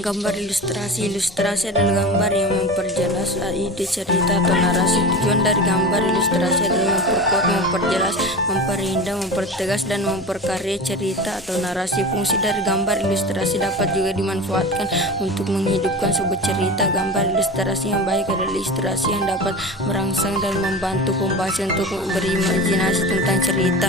Gambar ilustrasi. Ilustrasi adalah gambar yang memperjelas ide cerita atau narasi. Tujuan dari gambar ilustrasi adalah memperkuat, memperjelas, memperindah, mempertegas, dan memperkarya cerita atau narasi. Fungsi dari gambar ilustrasi dapat juga dimanfaatkan untuk menghidupkan sebuah cerita. Gambar ilustrasi yang baik adalah ilustrasi yang dapat merangsang dan membantu pembaca untuk berimajinasi tentang cerita.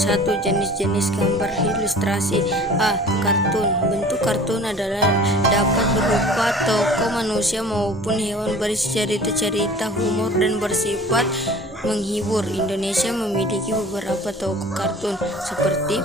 Satu, jenis-jenis gambar ilustrasi. A. Kartun. Bentuk kartun adalah dapat berupa tokoh manusia maupun hewan berisi cerita-cerita humor dan bersifat menghibur. Indonesia memiliki beberapa tokoh kartun seperti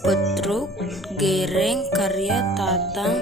Petruk, Gereng, Karya, Tatang.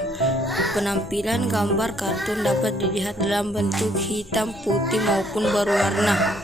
Penampilan gambar kartun dapat dilihat dalam bentuk hitam, putih maupun berwarna.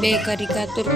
B. Karikatur.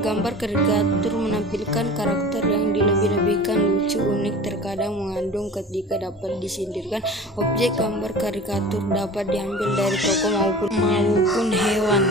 Gambar karikatur menampilkan karakter yang dilebih-lebihkan, lucu, unik, terkadang mengandung ketika dapat disindirkan. Objek gambar karikatur dapat diambil dari tokoh maupun hewan.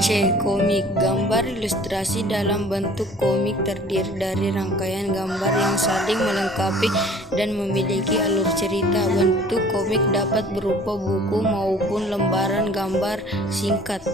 C. Komik. Gambar ilustrasi dalam bentuk komik terdiri dari rangkaian gambar yang saling melengkapi dan memiliki alur cerita. Bentuk komik dapat berupa buku maupun lembaran gambar singkat.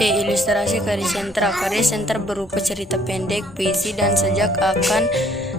D. Ilustrasi karya sentra. Karya sentra berupa cerita pendek, puisi, dan sajak akan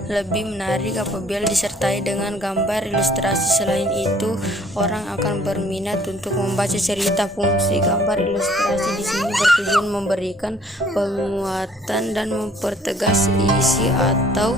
lebih menarik apabila disertai dengan gambar ilustrasi. Selain itu, orang akan berminat untuk membaca cerita. Fungsi gambar ilustrasi di sini bertujuan memberikan penguatan dan mempertegas isi atau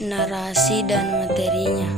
narasi dan materinya.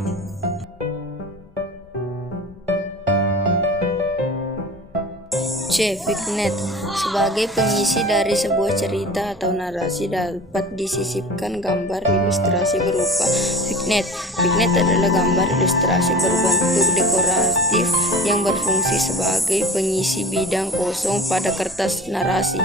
C. Vignette. Sebagai pengisi dari sebuah cerita atau narasi dapat disisipkan gambar ilustrasi berupa vignette. Vignette adalah gambar ilustrasi berbentuk dekoratif yang berfungsi sebagai pengisi bidang kosong pada kertas narasi.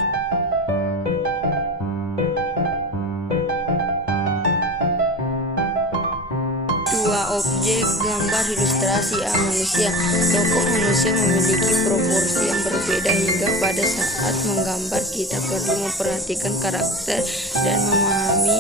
Objek gambar ilustrasi. A. Manusia. Tokoh manusia memiliki proporsi yang berbeda hingga pada saat menggambar kita perlu memperhatikan karakter dan memahami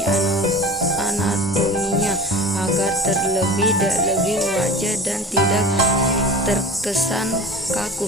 anatominya agar terlebih wajah dan tidak terkesan kaku.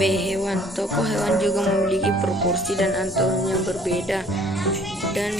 B. Hewan. Tokoh hewan juga memiliki proporsi dan anatomi yang berbeda, dan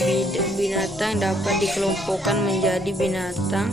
binatang dapat dikelompokkan menjadi binatang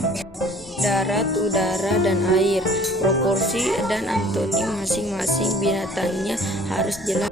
darat, udara, dan air. Proporsi dan anatomi masing-masing binatangnya harus jelas.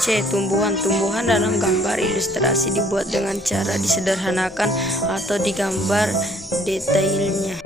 C. Tumbuhan. Tumbuhan dalam gambar ilustrasi dibuat dengan cara disederhanakan atau digambar detailnya.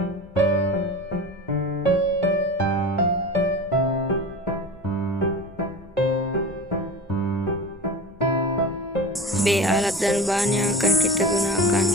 B. Alat dan bahan yang akan kita gunakan.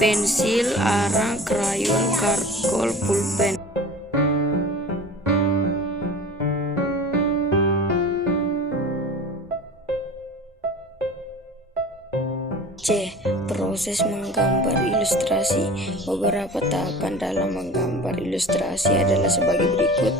Pensil, arang, krayon, karkol, pulpen. C. Proses menggambar ilustrasi. Beberapa tahapan dalam menggambar ilustrasi adalah sebagai berikut.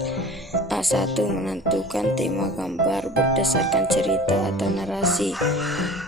A1. Menentukan tema gambar berdasarkan cerita atau narasi.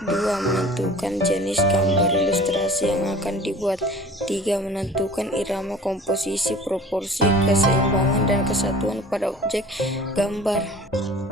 2. Menentukan jenis gambar ilustrasi yang akan dibuat. 3. Menentukan irama, komposisi, proporsi, keseimbangan, dan kesatuan pada objek gambar.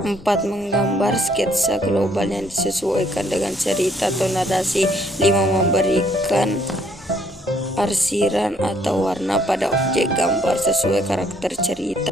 4. Menggambar sketsa global yang disesuaikan dengan cerita atau narasi. 5. Memberikan arsiran atau warna pada objek gambar sesuai karakter cerita.